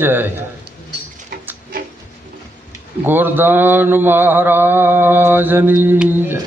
જય ગોરધન મહારાજની જય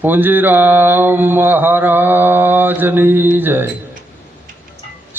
પૂંજીરામ મહારાજની જય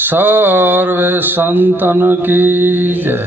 સર્વે સંતન કી જય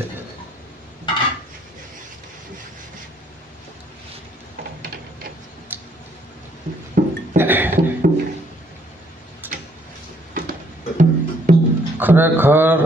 ખરેખર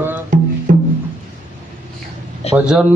ભજન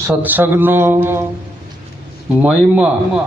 સત્સંગનો મહિમા,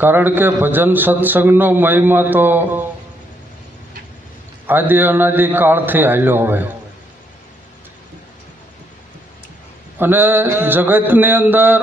કારણ કે ભજન સત્સંગનો મહિમા તો આદિ અનાદિ કાળથી હાલ્યો હવે, અને જગતની અંદર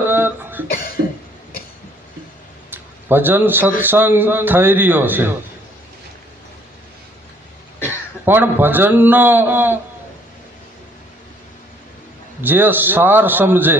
ભજન સત્સંગ થઈ રહ્યો છે, પણ ભજનનો જે સાર સમજે,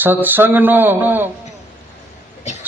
સત્સંગનો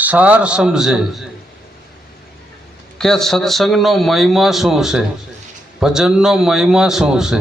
સાર સમજે કે સત્સંગનો મહિમા શું છે, ભજનનો મહિમા શું છે,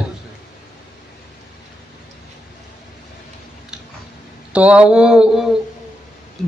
તો આવું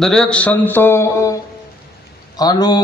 દરેક સંતો આનું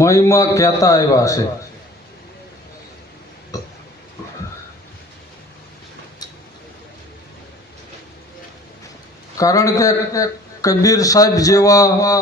મહિમા કહેતા આવ્યા છે. કારણ કે કબીર સાહેબ જેવા,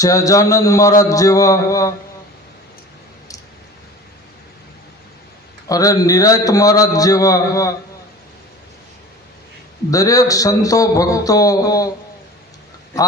સહજાનંદ મહારાજ જેવા, અરે નિરાયત મહારાજ જેવા દરેક સંતો ભક્તો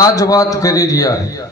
આ જ વાત કરી રહ્યા.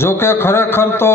જો કે ખરેખર તો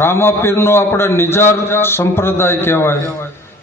રામાપીરનો આપણે નિજાર સંપ્રદાય કહેવાય,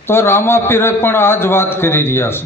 તો રામાપીરે પણ આ જ વાત કરી રહ્યા છે.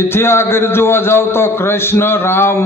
એથી આગળ જોવા જાવ તો કૃષ્ણ રામ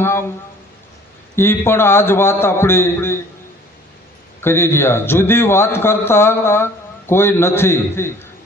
એ પણ આ જ વાત આપણી કરી રહ્યા. જુદી વાત કરતા કોઈ નથી,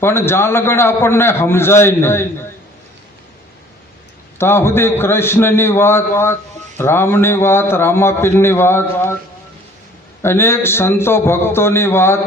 પણ જ્યાં લગન આપણને સમજાય નહીં ત્યાં સુધી કૃષ્ણની વાત, રામની વાત, રામાપીરની વાત, અનેક સંતો ભક્તોની વાત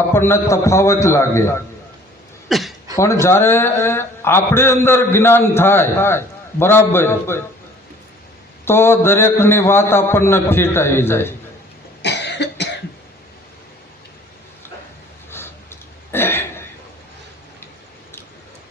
આપણને તફાવત લાગે. પણ જ્યારે આપણી અંદર જ્ઞાન થાય બરાબર, તો દરેકની વાત આપણને ફિટ આવી જાય.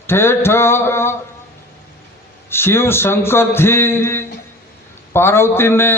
ઠેઠ શિવ શંકરથી પાર્વતીને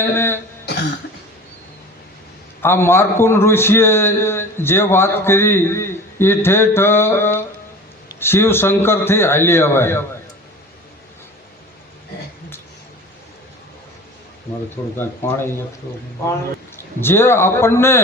આ માર્કુન ઋષિએ જે વાત કરી એ ઠેઠ શિવ શંકરથી હાલી આવે. જે આપણને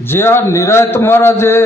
જે આ નિરાયત મહારાજે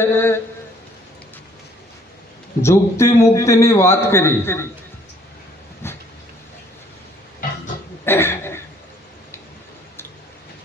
જુક્તિ મુક્તિની વાત કરી,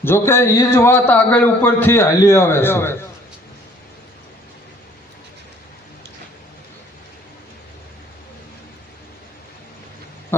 જો કે એ જ વાત આગળ ઉપરથી હાલી આવે છે.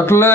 એટલે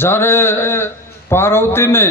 જ્યારે પાર્વતીને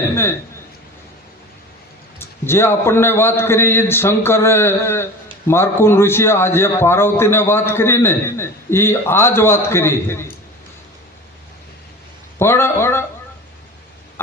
જે આપણને વાત કરી એ શંકરે માર્કુન ઋષિએ આ જે પાર્વતીને વાત કરી ને એ આ જ વાત કરી, પણ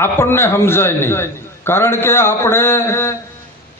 આપણને સમજાય નહીં. કારણ કે આપણે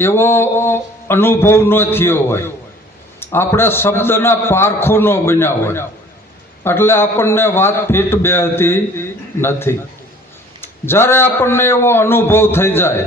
એવો અનુભવ ન થયો હોય, આપણે શબ્દના પારખો ન બન્યા હોય, એટલે આપણને વાત ફીટ બેહતી નથી. જ્યારે આપણને એવો અનુભવ થઈ જાય,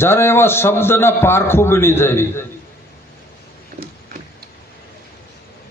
જ્યારે એવા શબ્દના પારખું બની જાય,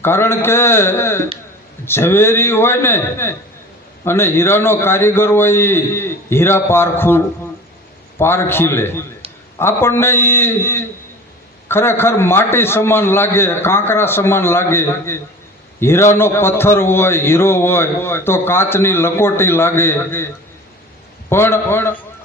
કારણ કે ઝવેરી હોય ને અને હીરાનો કારીગર હોય એ હીરા પારખી લે. આપણને એ ખરેખર માટી સમાન લાગે, કાંકરા સમાન લાગે, હીરાનો પથ્થર હોય, હીરો હોય તો કાચની લકોટી લાગે, પણ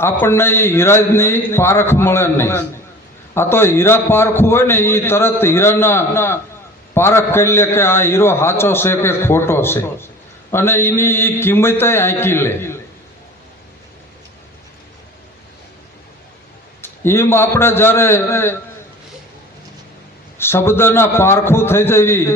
આપણને એ હીરાની પારખ મળે નહીં. આ તો હીરા પારખું હોય ને એ તરત હીરાના પારખ કરી લે કે આ હીરો સાચો છે કે ખોટો છે, અને એની એ કિંમત આંકી લે. એમ આપણે જ્યારે શબ્દના પારખું થઈ જવી,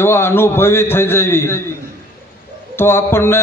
એવા અનુભવી થઈ જવી, તો આપણને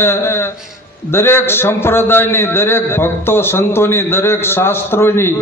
દરેક સંપ્રદાયની, દરેક ભક્તો સંતોની, દરેક શાસ્ત્રોની,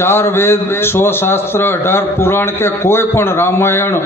4 વેદ, 100 શાસ્ત્ર, 18 પુરાણ કે કોઈ પણ રામાયણ,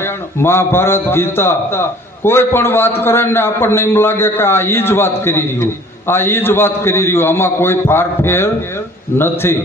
મહાભારત, ગીતા, કોઈ પણ વાત કરે ને આપણને એમ લાગે કે આ ઈ જ વાત કરી રહ્યું, આ ઈ જ વાત કરી રહ્યું, આમાં કોઈ ફારફેર નથી.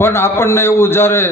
પણ આપણને એવું જ્યારે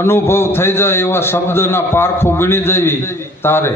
અનુભવ થઈ જાય, એવા શબ્દના પારખું બની જવી તારે,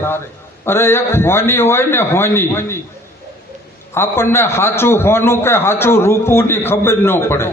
અરે એક હોની હોય ને, હોની, આપણને સાચું હોનું કે સાચું રૂપું ની ખબર ન પડે,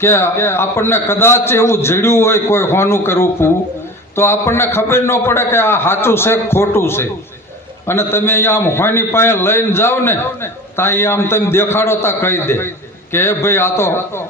કે આપણને કદાચ એવું જડ્યું હોય કોઈ હોનું કે રૂપું, તો આપણને ખબર ન પડે કે આ સાચું છે કે ખોટું છે. અને તમે અહીંયા આમ હોની પાસે લઈને જાઓ ને, ત્યાં આમ તમે દેખાડો તા કહી દે કે ભાઈ આ તો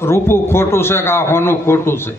રૂપું ખોટું છે કે આ હોનું ખોટું છે.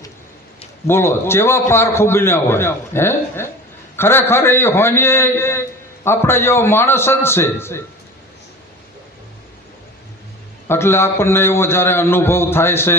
બોલો જેવા પારખું બન્યા હોય. હે ખરેખર એ હોની આપણા જેવો માણસ જ છે. એટલે આપણને એવો જ્યારે અનુભવ થાય છે,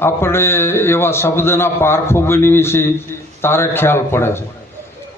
આપણે એવા શબ્દના પારખું બની છે, તારે ખ્યાલ પડે છે.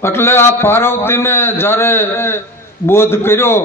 એટલે આ પાર્વતીને જ્યારે બોધ કર્યો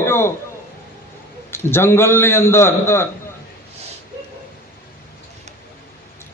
જંગલની અંદર,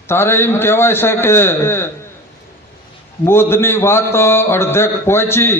તારે એમ કહેવાય છે કે બોધની વાત અડધેક પહોંચી,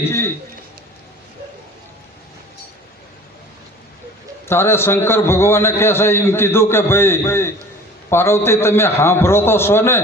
તારે શંકર ભગવાને કહે છે, એમ કીધું કે ભાઈ પાર્વતી તમે સાંભળો તો છો ને,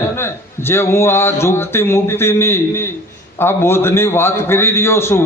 જે હું આ જુગતિ મુક્તિની આ બોધની વાત કરી રહ્યો છું,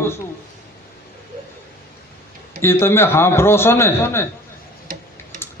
એ તમે સાંભળો છો ને.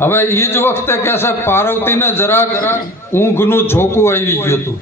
હવે એ જ વખતે કહે છે પાર્વતીને જરાક ઊંઘનું ઝોકું આવી ગયું હતું.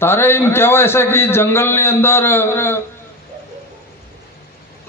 તારે એમ કહેવાય છે કે જંગલની અંદર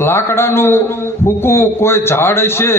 લાકડાનું ફૂકું કોઈ ઝાડ છે,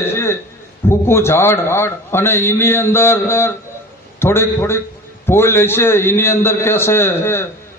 ફૂકું ઝાડ, અને એની અંદર થોડીક પોલ હશે, એની અંદર કહેશે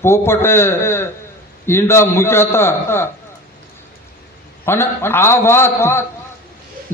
પોપટે ઈંડા મૂક્યા હતા. અને આ વાત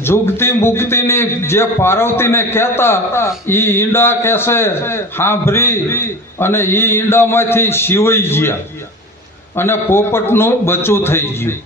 જુગતી મુક્તિની જે પાર્વતીને કહેતા, ઈ ઈંડા કહેશે સાંભળી, અને ઈ ઈંડામાંથી સિવાઈ ગયા અને પોપટનું બચ્ચું થઈ ગયું.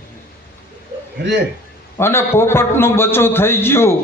અને પોપટનું બચ્ચું થઈ ગયું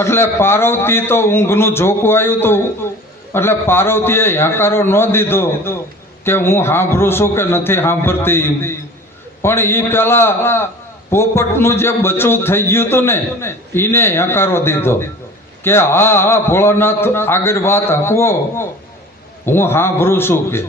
એટલે પાર્વતી તો ઊંઘનું ઝોકું આવ્યું હતું, એટલે પાર્વતીએ હાકારો ન દીધો કે હું સાંભળું છું કે નથી સાંભળતી. પણ એ પેલા પોપટનું જે બચ્ચું થઈ ગયું હતું ને, એને હાકારો દીધો કે હા હા ભોળાનાથ આગળ વાત હકવો, હું સાંભળું છું. કે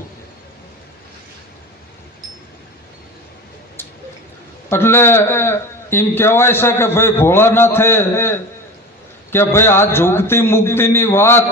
એટલે એમ કહેવાય છે કે ભાઈ ભોળાનાથે કે ભાઈ આ જુગતી મુક્તિની વાત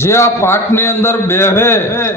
જે આ પાઠની અંદર બેહે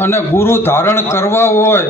અને ગુરુ ધારણ કરવા હોય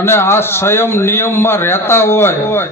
અને આ સંયમ નિયમમાં રહેતા હોય,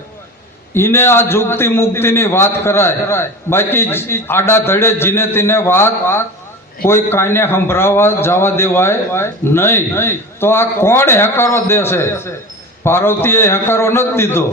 એને આ જુગતિ મુક્તિની વાત કરાય. બાકી આડા ધડે જીને તેને વાત કોઈ કાઈને સંભળાવવા જવા દેવાય નહીં. તો આ કોણ હેકારો દેશે? પાર્વતીએ હેકારો નથી દીધો.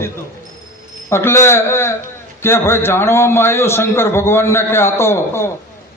એટલે કે ભાઈ જાણવામાં આવ્યું શંકર ભગવાનને કે આ તો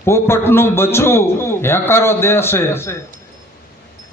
પોપટનું બચ્ચું હેકારો દેશે.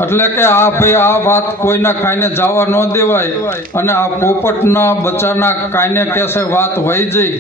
એટલે કે આ ભાઈ આ વાત કોઈના કાઈને જવા ન દેવાય, અને આ પોપટના બચ્ચાના કાઈને કહેશે વાત વહી જઈ.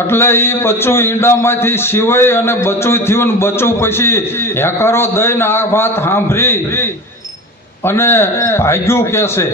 એટલે એ બચ્ચું ઈંડામાંથી સિવાય અને બચ્ચું થયું, ને બચ્ચું પછી હેકારો દઈને આ વાત સાંભળી અને ભાગ્યું કહેશે.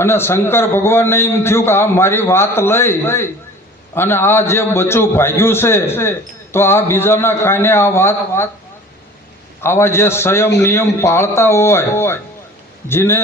અને શંકર ભગવાનને એમ થયું કે આ મારી વાત લઈ અને આ જે બચ્ચું ભાગ્યું છે, તો આ બીજાના કાઈને આ વાત, આવા જે સંયમ નિયમ પાળતા હોય, જેને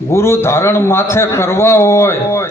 ગુરુ ધારણ માથે કરવા હોય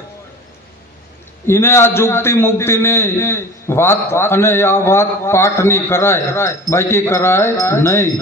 એને આ જુક્તિ મુક્તિની વાત અને આ વાત પાઠની કરાય, બાકી કરાય નહીં.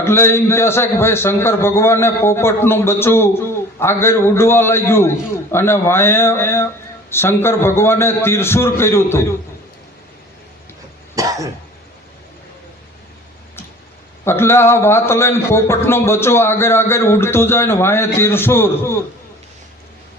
એટલે એમ કહે છે કે ભાઈ શંકર ભગવાને પોપટનું બચ્ચું આગળ ઉડવા લાગ્યું અને વાંહે શંકર ભગવાને તીરસુર કર્યું હતું. એટલે આ વાત લઈને પોપટનું બચ્ચું આગળ આગળ ઉડતું જાય ને વાંહે તીરસુર.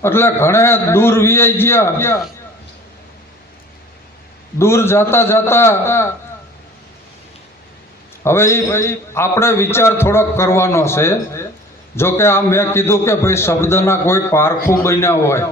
એટલે ઘણા દૂર વિયાઈ ગયા. દૂર જાતા જાતા હવે આપણે વિચાર થોડોક કરવાનો છે. જો કે આ મેં કીધું કે ભાઈ શબ્દના કોઈ પારખું બન્યા હોય,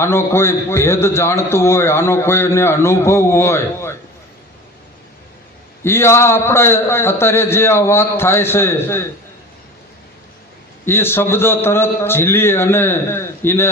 આનો કોઈ ભેદ જાણતું હોય, આનો કોઈને અનુભવ હોય, ઈ આ આપણે અત્યારે જે આ વાત થાય છે એ શબ્દ તરત ઝીલી અને એને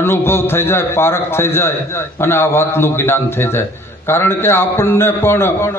અનુભવ થઈ જાય, પારખ થઈ જાય અને આ વાતનું જ્ઞાન થઈ જાય. કારણ કે આપણને પણ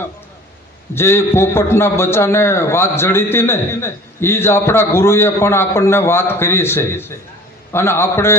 જે પોપટના બચ્ચાને વાત જડી હતી ને એ જ આપણા ગુરુએ પણ આપણને વાત કરી છે. અને આપણે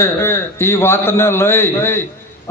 એ વાતને લઈ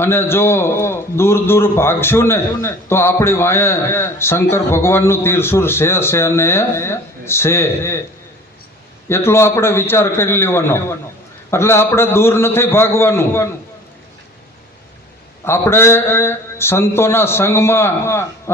અને જો દૂર દૂર ભાગશું ને તો આપણી વાંહે શંકર ભગવાનનું તીરસુર છે અને છે એટલો આપણે વિચાર કરી લેવાનો. એટલે આપણે દૂર નથી ભાગવાનું, આપણે સંતોના સંગમાં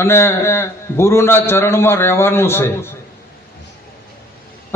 અને ગુરુના ચરણમાં રહેવાનું છે.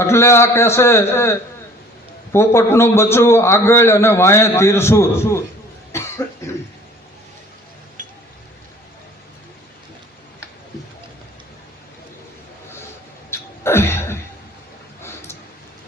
એટલે આ કહેશે પોપટનું બચ્ચું આગળ અને વાંહે તીરસુર.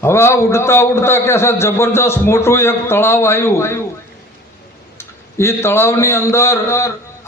હવે ઉડતા ઉડતા કે છે જબરદસ્ત મોટું એક તળાવ આવ્યું. એ તળાવની અંદર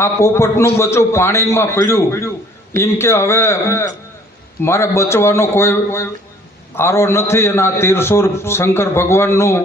આ પોપટનું બચ્ચું પાણીમાં પડ્યું. એમ કે હવે મારે બચવાનો કોઈ આરો નથી અને આ તીરસુર શંકર ભગવાનનું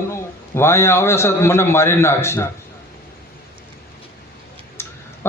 વાંહે આવે છે મને મારી નાખશે.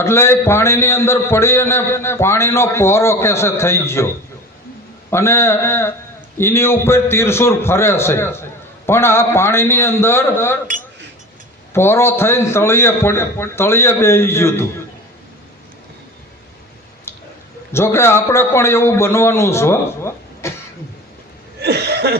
એટલે એ પાણીની અંદર પડી અને પાણીનો પોરો કેસે થઈ ગયો અને એની ઉપર તીરસુર ફરે છે. પણ આ પાણીની અંદર પોરો થઈને તળિયે બેસી ગયું હતું. જોકે આપણે પણ એવું બનવાનું છે.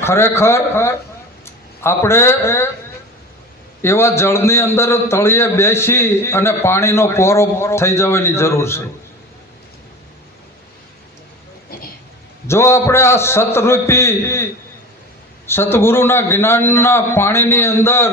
ખરેખર આપણે એવા જળની અંદર તળિયે બેસી અને પાણીનો પોરો થઈ જવાની જરૂર છે. જો આપણે આ સતરૂપી સતગુરુના જ્ઞાનના પાણીની અંદર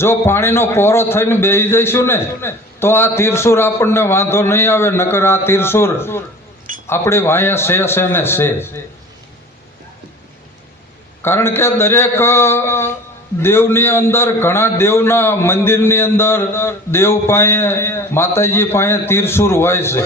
જો પાણીનો પોરો થઈને બેસી જઈશું ને તો આ તીરસુર આપણને વાંધો નહીં આવે. નકર આ તીરસુર આપણી વાંહે છે ને છે. કારણ કે દરેક દેવની અંદર ઘણા દેવના મંદિરની અંદર દેવ પાસે માતાજી પાસે તીરસુર હોય છે.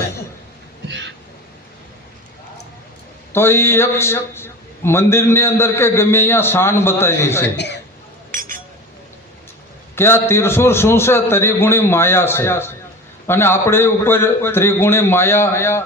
તો એ એક મંદિરની અંદર કે ગમે અહીંયા શાન બતાવી છે કે આ તીરસુર શું છે? ત્રિગુણી માયા છે. અને આપણે ઉપર ત્રિગુણી માયા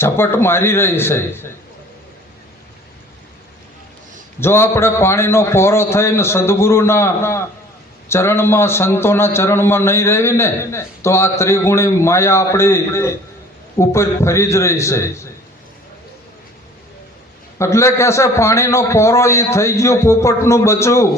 ઝપટ મારી રહી છે. જો આપણે પાણીનો પોરો થઈને સદગુરુના ચરણમાં સંતોના ચરણમાં નહીં રહેવી ને તો આ ત્રિગુણી માયા આપણી ઉપર ફરી જ રહી છે. એટલે કહેશે પાણીનો પોરો એ થઈ ગયું પોપટનું બચ્ચું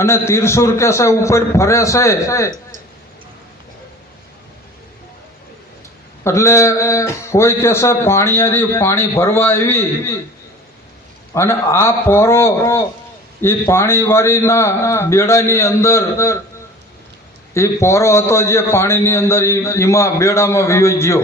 અને તીરસુર કહેશે ઉપર ફરે છે. એટલે કોઈ કહેશે પાણી ભરવા આવી અને આ પોરો એ પાણીવાળીના બેડાની અંદર એ પોરો હતો જે પાણીની અંદર એમાં બેડામાં વિયોઈ ગયો.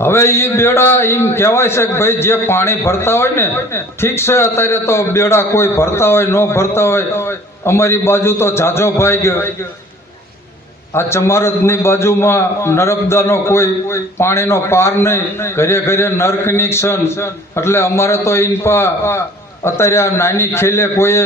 હવે એ બેડા એમ કહેવાય છે કે ભાઈ જે પાણી ભરતા હોય ને ઠીક છે. અત્યારે તો બેડા કોઈ ભરતા હોય ન ભરતા હોય. અમારી બાજુ તો ઝાઝો ભાઈ ગયો. આ ચમારદની બાજુમાં નર્મદાનો કોઈ પાણીનો પાર નહીં. ઘરે ઘરે નર કનેક્શન. એટલે અમારે તો ઇનપા અત્યારે આ નાની ખેલે કોઈએ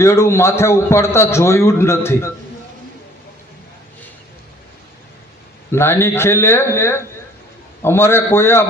બેડું માથે ઉપાડતા જોયું જ નથી. નાની ખેલે અમારે કોઈ આ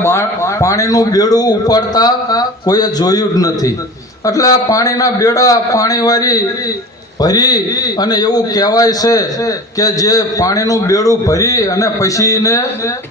પાણીનું બેડું ઉપાડતા કોઈએ જોયું જ નથી. એટલે આ પાણીના બેડા પાણીવાળી ભરી અને એવું કહેવાય છે કે જે પાણીનું બેડું ભરી અને પછી એને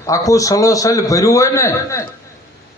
આખું સલોસલ ભર્યું હોય ને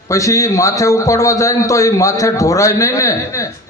પછી માથે ઉપાડવા જાય ને તો એ માથે ઢોરાય નહીં ને,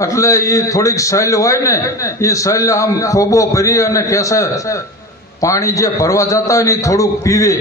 એટલે એ થોડીક સૈલ હોય ને એ સૈલ આમ ખોબો ભરી અને કહેશે પાણી જે ભરવા જતા હોય ને એ થોડુંક પીવે.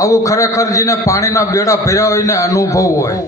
આવું ખરેખર જેને પાણીના બેડા ભર્યા હોય ને અનુભવ હોય.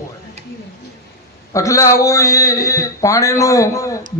એટલે આવું એ પાણીનું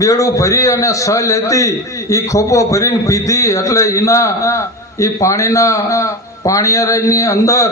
બેડું ભરી અને સૈલ હતી એ ખોબો ભરીને પીધી. એટલે એના એ પાણીયાની અંદર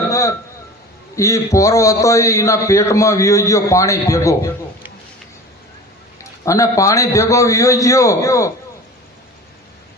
એ પોરો હતો એના પેટમાં વિયો ગયો પાણી ભેગો, અને પાણી ભેગો વિયો ગયો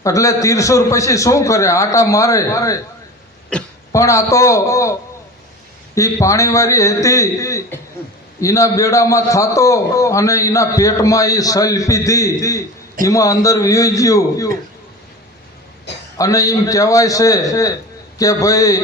એટલે તીરસુર પછી શું કરે, આટા મારે. પણ આ તો એ પાણીવાળી હતી એના બેડામાં થાતો અને એના પેટમાં એ સૈલ પીધી એમાં અંદર વિયો ગયું. અને એમ કહેવાય છે કે ભાઈ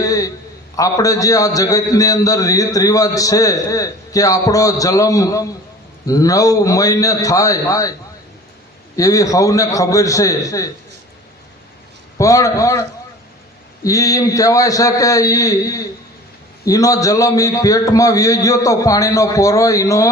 આપણે જે આ જગતની અંદર રીત રિવાજ છે કે આપણો જન્મ 9 મહિને થાય એવી સૌને ખબર છે. પણ એમ કહેવાય છે કે એનો જન્મ એ પેટમાં વી ગયો તો પાણીનો પોરો એનો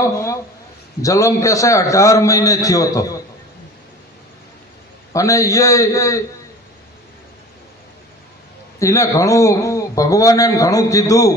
જન્મ કે છે 18 મહિને થયો હતો. અને એને ઘણું ભગવાને ઘણું કીધું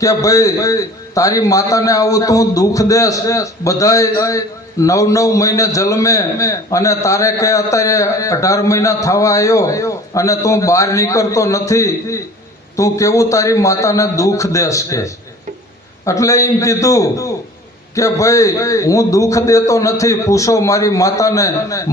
કે ભાઈ તારી માતાને આવું તું દુઃખ દેશ, બધાય 9 મહિને જન્મે અને તારે કે અત્યારે 18 મહિના થવા આવ્યો અને તું બહાર નીકળતો નથી, તું કેવું તારી માતાને દુઃખ દેશ કે. એટલે એમ કીધું કે ભાઈ હું દુઃખ દેતો નથી, પૂછો મારી માતાને,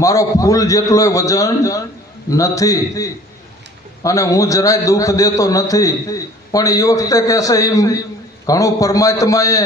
મારો ફૂલ જેટલો વજન નથી અને હું જરાય દુઃખ દેતો નથી. પણ એ વખતે કહેશે એમ ઘણું પરમાત્માએ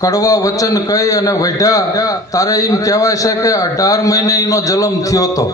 કડવા વચન કહી અને વઢ્યા. તારે એમ કહેવાય છે કે 18 મહિને એનો જન્મ થયો હતો.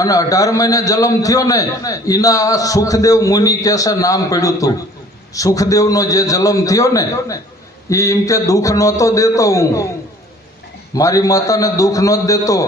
અને 18 મહિને જન્મ થયો ને એના આ સુખદેવ મુનિ કહેશે નામ પડ્યું હતું. સુખદેવનો જે જન્મ થયો ને એ એમ કે દુઃખ નહોતો દેતો, હું મારી માતાને દુઃખ નહોતો દેતો,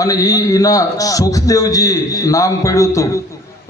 અને એના સુખદેવજી નામ પડ્યું હતું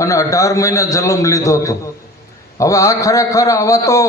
અને 18 મહિને જન્મ લીધો હતો. હવે આ ખરેખર આવા તો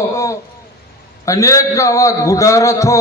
અનેક આવા ગુઢારથો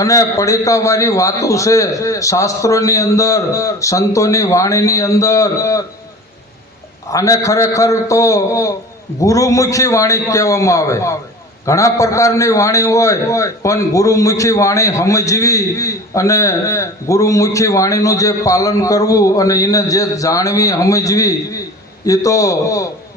અને પડીકાવાળી વાતો છે શાસ્ત્રોની અંદર, સંતોની વાણીની અંદર. આને ખરેખર તો ગુરુમુખી વાણી કહેવામાં આવે. ઘણા પ્રકારની વાણી હોય પણ ગુરુમુખી વાણી સમજવી અને ગુરુમુખી વાણીનું જે પાલન કરવું અને એને જે જાણવી સમજવી એ તો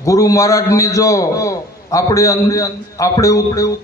ગુરુ મહારાજની જો આપણી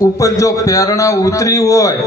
ઉપર જો પ્રેરણા ઉતરી હોય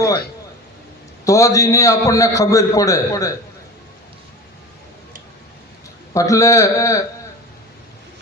તો જ એની આપણને ખબર પડે. એટલે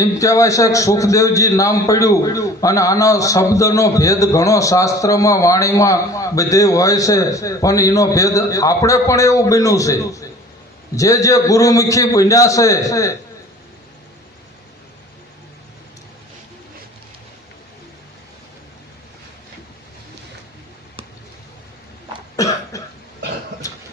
એમ કહેવાય છે કે સુખદેવજી નામ પડ્યું. અને આનો શબ્દનો ભેદ ઘણો શાસ્ત્રમાં વાણીમાં બધે હોય છે, પણ એનો ભેદ આપણે પણ એવું બન્યું છે. જે ગુરુમુખી બન્યા છે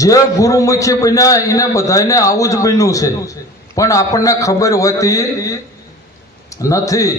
જે ગુરુમુખી બન્યા એને બધાને આવું જ બન્યું છે, પણ આપણને ખબર હોતી નથી.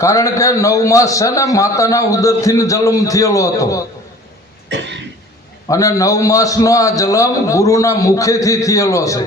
કારણ કે 9 માસ છે ને માતાના ઉદરથી જન્મ થયેલો હતો અને 9 માસનો આ જન્મ ગુરુના મુખેથી થયેલો છે.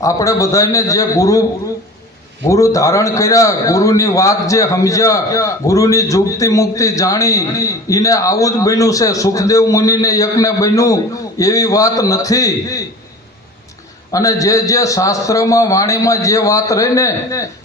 આપણે બધાને જે ગુરુ ધારણ કર્યા, ગુરુની વાત જે સમજ્યા, ગુરુની જુક્તિ મુક્તિ જાણી, એને આવું જ બન્યું છે. સુખદેવ મુનિને એકને બન્યું એવી વાત નથી. અને જે શાસ્ત્રમાં વાણીમાં જે વાત રહી ને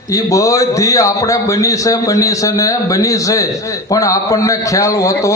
એ બધી આપણે બની છે ને બની છે, પણ આપણને ખ્યાલ હોતો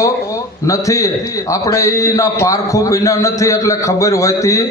નથી. આપણે એના પારખું બન્યા નથી એટલે ખબર હોતી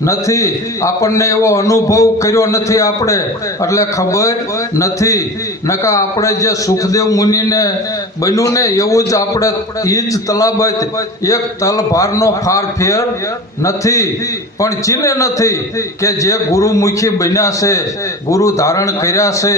નથી, આપણને એવો અનુભવ કર્યો નથી આપણે, એટલે ખબર નથી. નકા આપણે જે સુખદેવ મુનિને બન્યું ને એવું જ આપણે એ જ તલાબત, એક તલભારનો ફાર ફેર નથી. પણ ચીને નથી કે જે ગુરુમુખી બન્યા છે, ગુરુ ધારણ કર્યા છે,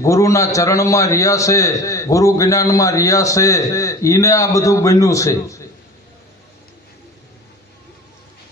ગુરુના ચરણમાં રહ્યા છે, ગુરુ જ્ઞાનમાં રહ્યા છે, ઈને આ બધું બન્યું છે.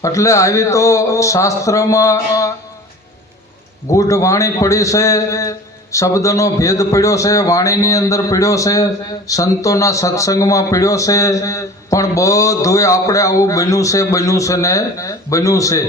એટલે આવી તો શાસ્ત્રમાં ગૂઢ વાણી પડી છે, શબ્દનો ભેદ પડ્યો છે, વાણીની અંદર પડ્યો છે, સંતોના સત્સંગમાં પડ્યો છે. પણ બધું આપણે આવું બન્યું છે ને બન્યું છે.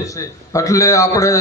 એટલે આપણે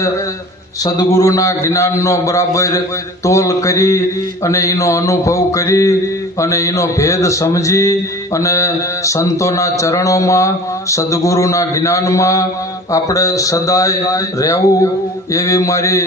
સદગુરુના જ્ઞાનનો બરાબર તોલ કરી અને એનો અનુભવ કરી અને એનો ભેદ સમજી અને સંતોના ચરણોમાં સદગુરુના જ્ઞાનમાં આપણે સદાય રહેવું એવી મારી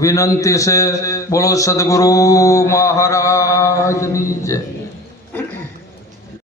વિનંતી છે. બોલો સદગુરુ મહારાજની જય.